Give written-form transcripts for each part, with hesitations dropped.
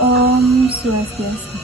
Om Swastiastu.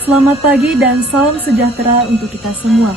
Selamat pagi dan salam sejahtera untuk kita semua.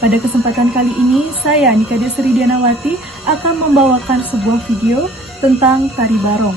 Pada kesempatan kali ini, saya Nika Desri Dianawati akan membawakan sebuah video tentang tari barong,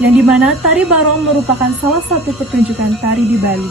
yang dimana tari barong merupakan salah satu pertunjukan tari di Bali.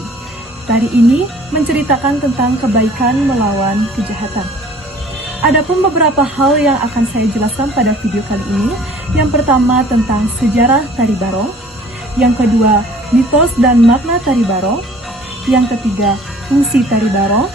Tari ini menceritakan tentang kebaikan melawan kejahatan. Adapun beberapa hal yang akan saya jelaskan pada video kali ini. Yang pertama tentang sejarah tari barong, yang kedua mitos dan makna tari barong, yang ketiga fungsi tari barong,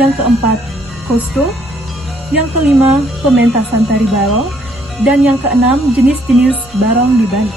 yang keempat kostum, yang kelima pementasan tari barong, dan yang keenam jenis-jenis barong di Bali.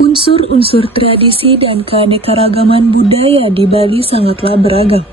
Unsur-unsur tradisi dan keanekaragaman budaya di Bali sangatlah beragam.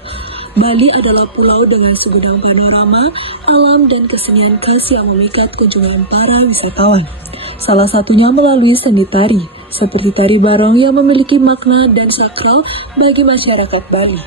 Bali adalah pulau dengan segudang panorama, alam, dan kesenian khas yang memikat kunjungan para wisatawan. Salah satunya melalui seni tari, seperti tari barong yang memiliki makna dan sakral bagi masyarakat Bali.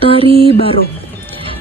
Tari barong.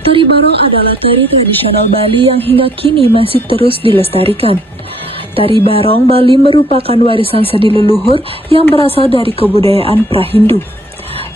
Tari barong adalah tari tradisional Bali yang hingga kini masih terus dilestarikan. Tari barong Bali merupakan warisan seni leluhur yang berasal dari kebudayaan pra-Hindu.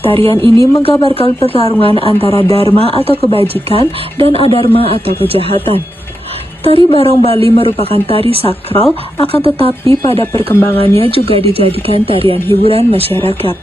Tarian ini menggambarkan pertarungan antara dharma atau kebajikan dan adharma atau kejahatan. Tari barong Bali merupakan tari sakral, akan tetapi pada perkembangannya juga dijadikan tarian hiburan masyarakat.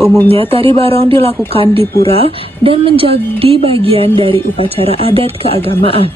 Umumnya tari barong dilakukan di pura dan menjadi bagian dari upacara adat keagamaan.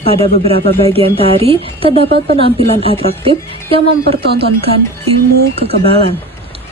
Pada beberapa bagian tari, terdapat penampilan atraktif yang mempertontonkan ilmu kekebalan.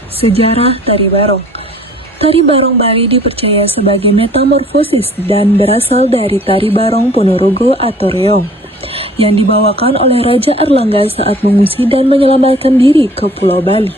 Sejarah tari barong. Tari barong Bali dipercaya sebagai metamorfosis dan berasal dari tari barong Ponorogo atau Reong, yang dibawakan oleh Raja Erlangga saat mengungsi dan menyelamatkan diri ke Pulau Bali.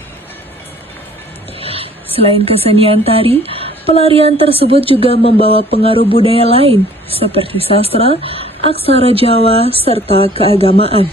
Selain kesenian tari, pelarian tersebut juga membawa pengaruh budaya lain, seperti sastra, aksara Jawa, serta keagamaan.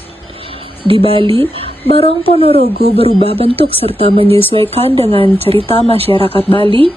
Di Bali, barong Ponorogo berubah bentuk serta menyesuaikan dengan cerita masyarakat Bali.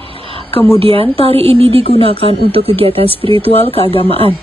Kemudian, tari ini digunakan untuk kegiatan spiritual keagamaan.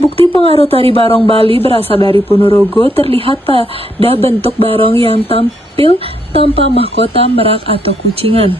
Bukti pengaruh tari barong Bali berasal dari Ponorogo terlihat pada bentuk barong yang tampil tanpa mahkota merak atau kucingan.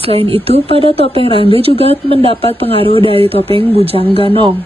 Selain itu, pada topeng Rangde juga mendapat pengaruh dari topeng Bujang Ganong.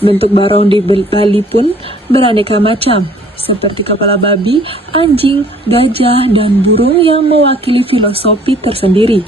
Bentuk barong di Bali pun beraneka macam, seperti kepala babi, anjing, gajah, dan burung yang mewakili filosofi tersendiri.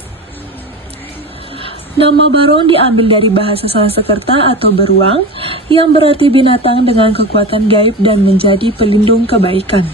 Nama barong diambil dari bahasa Sanskerta atau beruang, yang berarti binatang dengan kekuatan gaib dan menjadi pelindung kebaikan.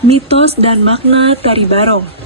Mitos dan makna tari barong.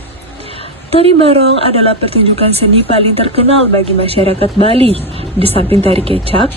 Tari barong adalah pertunjukan seni paling terkenal bagi masyarakat Bali. Di samping tari kecak,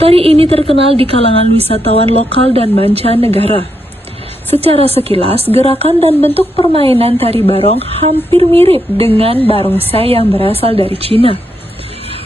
tari ini terkenal di kalangan wisatawan lokal dan mancanegara. Secara sekilas, gerakan dan bentuk permainan tari barong hampir mirip dengan barongsai yang berasal dari Cina.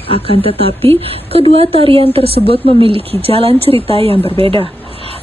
Akan tetapi, kedua tarian tersebut memiliki jalan cerita yang berbeda,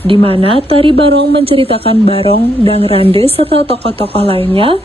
di mana tari barong menceritakan barong dan rande serta tokoh-tokoh lainnya.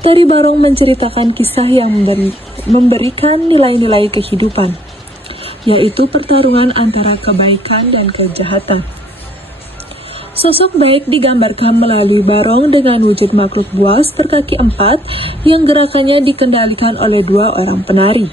Tari barong menceritakan kisah yang memberikan nilai-nilai kehidupan, yaitu pertarungan antara kebaikan dan kejahatan. Sosok baik digambarkan melalui barong dengan wujud makhluk buas berkaki 4 yang gerakannya dikendalikan oleh 2 orang penari.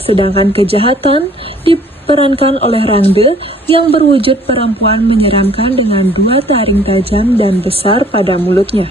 Sedangkan kejahatan diperankan oleh Rangde yang berwujud perempuan menyeramkan dengan 2 taring tajam dan besar pada mulutnya.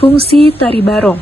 Fungsi tari barong.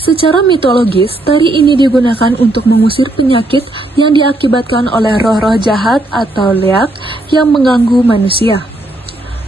Secara mitologis, tari ini digunakan untuk mengusir penyakit yang diakibatkan oleh roh-roh jahat atau leak yang mengganggu manusia.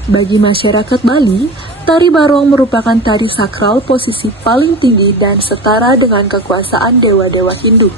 Bagi masyarakat Bali, tari barong merupakan tari sakral posisi paling tinggi dan setara dengan kekuasaan dewa-dewa Hindu.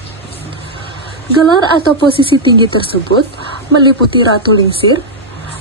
Gelar atau posisi tinggi tersebut meliputi Ratu Lingsir,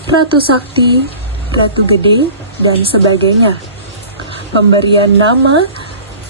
Ratu Sakti, Ratu Gede, dan sebagainya. Pemberian nama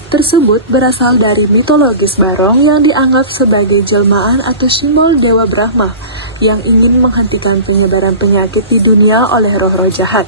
tersebut berasal dari mitologis barong yang dianggap sebagai jelmaan atau simbol Dewa Brahma yang ingin menghentikan penyebaran penyakit di dunia oleh roh-roh jahat.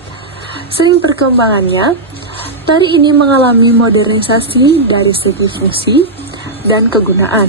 Sering perkembangannya, tari ini mengalami modernisasi dari segi fungsi dan kegunaan.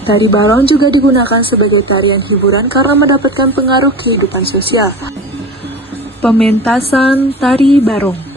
Tari barong juga digunakan sebagai tarian hiburan karena mendapatkan pengaruh kehidupan sosial. Pementasan tari barong.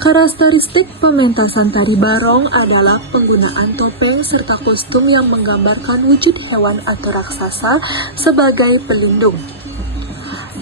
Karakteristik pementasan tari barong adalah penggunaan topeng serta kostum yang menggambarkan wujud hewan atau raksasa sebagai pelindung.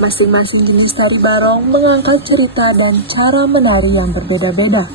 Masing-masing jenis tari barong mengangkat cerita dan cara menari yang berbeda-beda.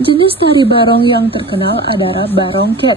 Jenis tari barong yang terkenal adalah barongket,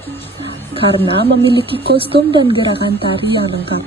karena memiliki kostum dan gerakan tari yang lengkap.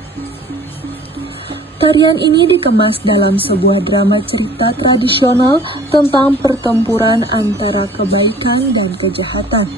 Tarian ini dikemas dalam sebuah drama cerita tradisional tentang pertempuran antara kebaikan dan kejahatan.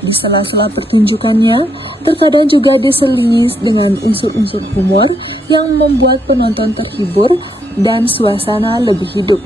Di sela-sela pertunjukannya, terkadang juga diselingi dengan unsur-unsur humor yang membuat penonton terhibur dan suasana lebih hidup.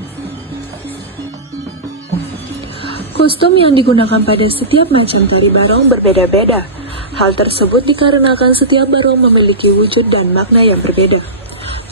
Kostum yang digunakan pada setiap macam tari barong berbeda-beda. Hal tersebut dikarenakan setiap barong memiliki wujud dan makna yang berbeda.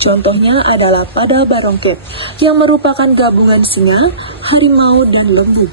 Contohnya adalah pada barongket, yang merupakan gabungan singa, harimau, dan lembu.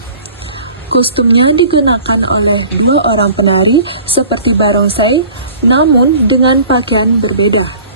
Kostumnya dikenakan oleh 2 orang penari seperti barongsai, namun dengan pakaian berbeda.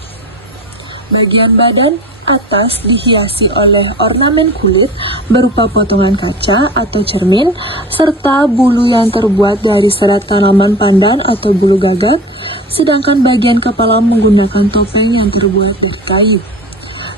Bagian badan atas dihiasi oleh ornamen kulit berupa potongan kaca atau cermin, serta bulu yang terbuat dari serat tanaman pandan atau bulu gagak, sedangkan bagian kepala menggunakan topeng yang terbuat dari kayu.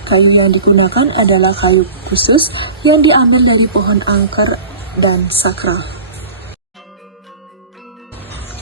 Kayu yang digunakan adalah kayu khusus yang diambil dari pohon angker dan sakral.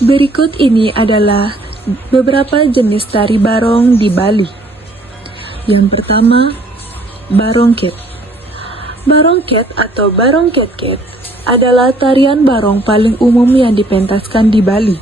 Berikut ini adalah beberapa jenis tari barong di Bali. Yang pertama, barongket. Barongket atau barongket-ket adalah tarian barong paling umum yang dipentaskan di Bali.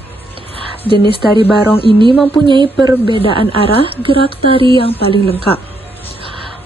Jenis tari barong ini mempunyai perbedaan arah gerak tari yang paling lengkap.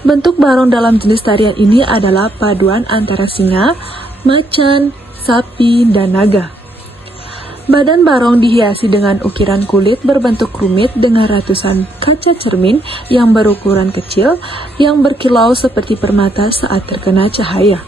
Bentuk barong dalam jenis tarian ini adalah paduan antara singa, macan, sapi, dan naga. Badan barong dihiasi dengan ukiran kulit berbentuk rumit dengan ratusan kaca cermin yang berukuran kecil yang berkilau seperti permata saat terkena cahaya.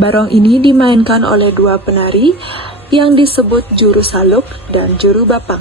Barong ini dimainkan oleh 2 penari yang disebut juru saluk dan juru bapang.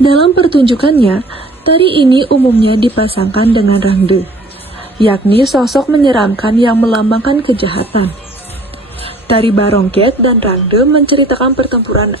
Dalam pertunjukannya, tari ini umumnya dipasangkan dengan rangde, yakni sosok menyeramkan yang melambangkan kejahatan. Tari barongket dan rangde menceritakan pertempuran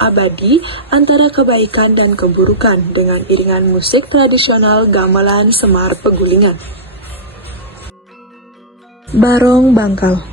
abadi antara kebaikan dan keburukan dengan iringan musik tradisional gamelan Semar Pegulingan. Barong bangkal.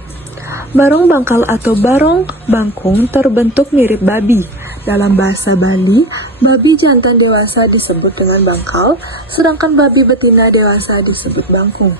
Barong bangkal atau barong bangkung terbentuk mirip babi. Dalam bahasa Bali, babi jantan dewasa disebut dengan bangkal, sedangkan babi betina dewasa disebut bangkung.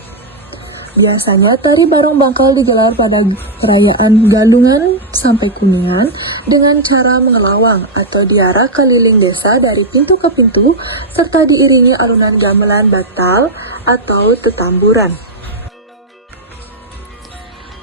Biasanya tari barong bangkal digelar pada perayaan Galungan sampai Kuningan dengan cara mengelawang atau diarak keliling desa dari pintu ke pintu serta diiringi alunan gamelan batal atau tetamburan.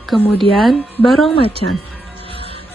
Kemudian barong macan.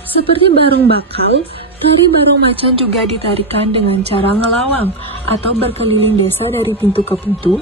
Seperti barong bakal, tari barong macan juga ditarikan dengan cara ngelawang atau berkeliling desa dari pintu ke pintu.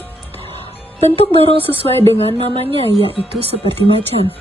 Bentuk barong sesuai dengan namanya, yaitu seperti macan.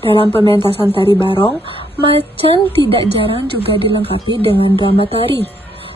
Dalam pementasan tari barong, macan tidak jarang juga dilengkapi dengan drama tari,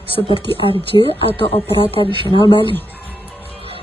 seperti arje atau opera tradisional Bali.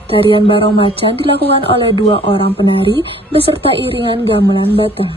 Tarian barong macan dilakukan oleh 2 orang penari beserta iringan gamelan batang.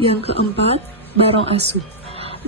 Yang keempat, barong asu.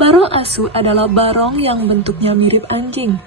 Barong asu adalah barong yang bentuknya mirip anjing.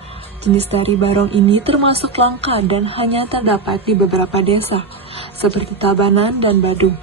Jenis tari barong ini termasuk langka dan hanya terdapat di beberapa desa, seperti Tabanan dan Badung.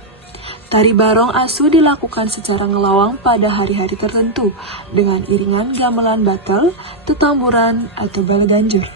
Tari barong asu dilakukan secara ngelawang pada hari-hari tertentu, dengan iringan gamelan batal, tetamburan, atau bal ganjur.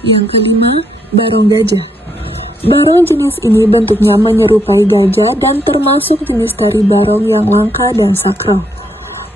Yang kelima, barong gajah. Barong jenis ini bentuknya menyerupai gajah dan termasuk jenis tari barong yang langka dan sakral.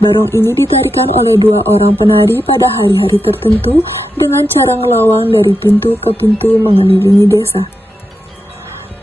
Barong ini ditarikan oleh 2 orang penari pada hari-hari tertentu dengan cara ngelawang dari pintu ke pintu mengelilingi desa.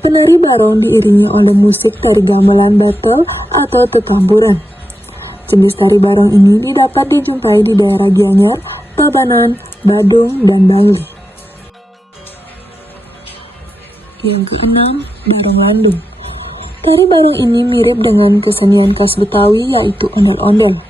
Penari barong diiringi oleh musik tari gamelan batal atau tetamburan. Jenis tari barong ini didapat dijumpai di daerah Gianyar, Tabanan, Badung, dan Bangli. Yang keenam, barong landung. Tari barong ini mirip dengan kesenian khas Betawi yaitu ondel-ondel.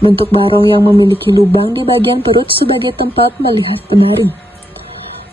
Bentuk barong yang memiliki lubang di bagian perut sebagai tempat melihat penari.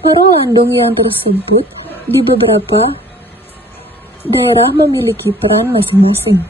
Barong landung yang tersebut di beberapa daerah memiliki peran masing-masing,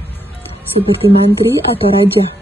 seperti mantri atau raja,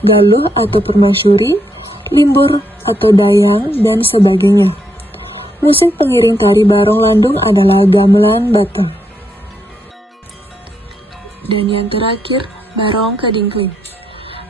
galuh atau permasyuri, limbur atau dayang, dan sebagainya. Musik pengiring tari barong landung adalah gamelan Batak. Dan yang terakhir, barong kedingkling.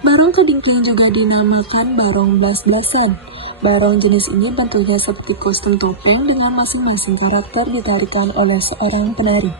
Barong kedingkling juga dinamakan barong blas-blasan. Barong jenis ini bentuknya seperti kostum topeng dengan masing-masing karakter ditarikan oleh seorang penari.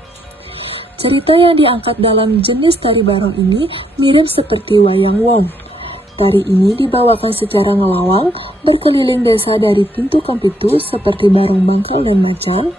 Cerita yang diangkat dalam jenis tari barong ini mirip seperti wayang wong. Tari ini dibawakan secara ngelawang, berkeliling desa dari pintu ke pintu seperti barong bangkal dan macan.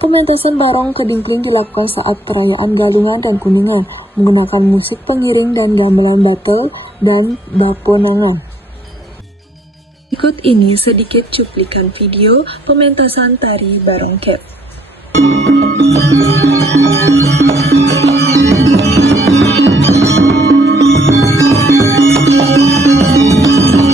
Pementasan barong kedingkling dilakukan saat perayaan Galungan dan Kuningan menggunakan musik pengiring dan gamelan batel dan baponangan. Berikut ini sedikit cuplikan video pementasan tari barong ket.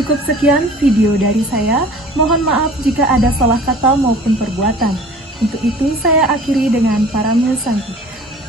Cukup sekian video dari saya, mohon maaf jika ada salah kata maupun perbuatan. Untuk itu saya akhiri dengan para sangki.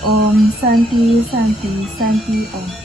Om Santi Santi Santi Om.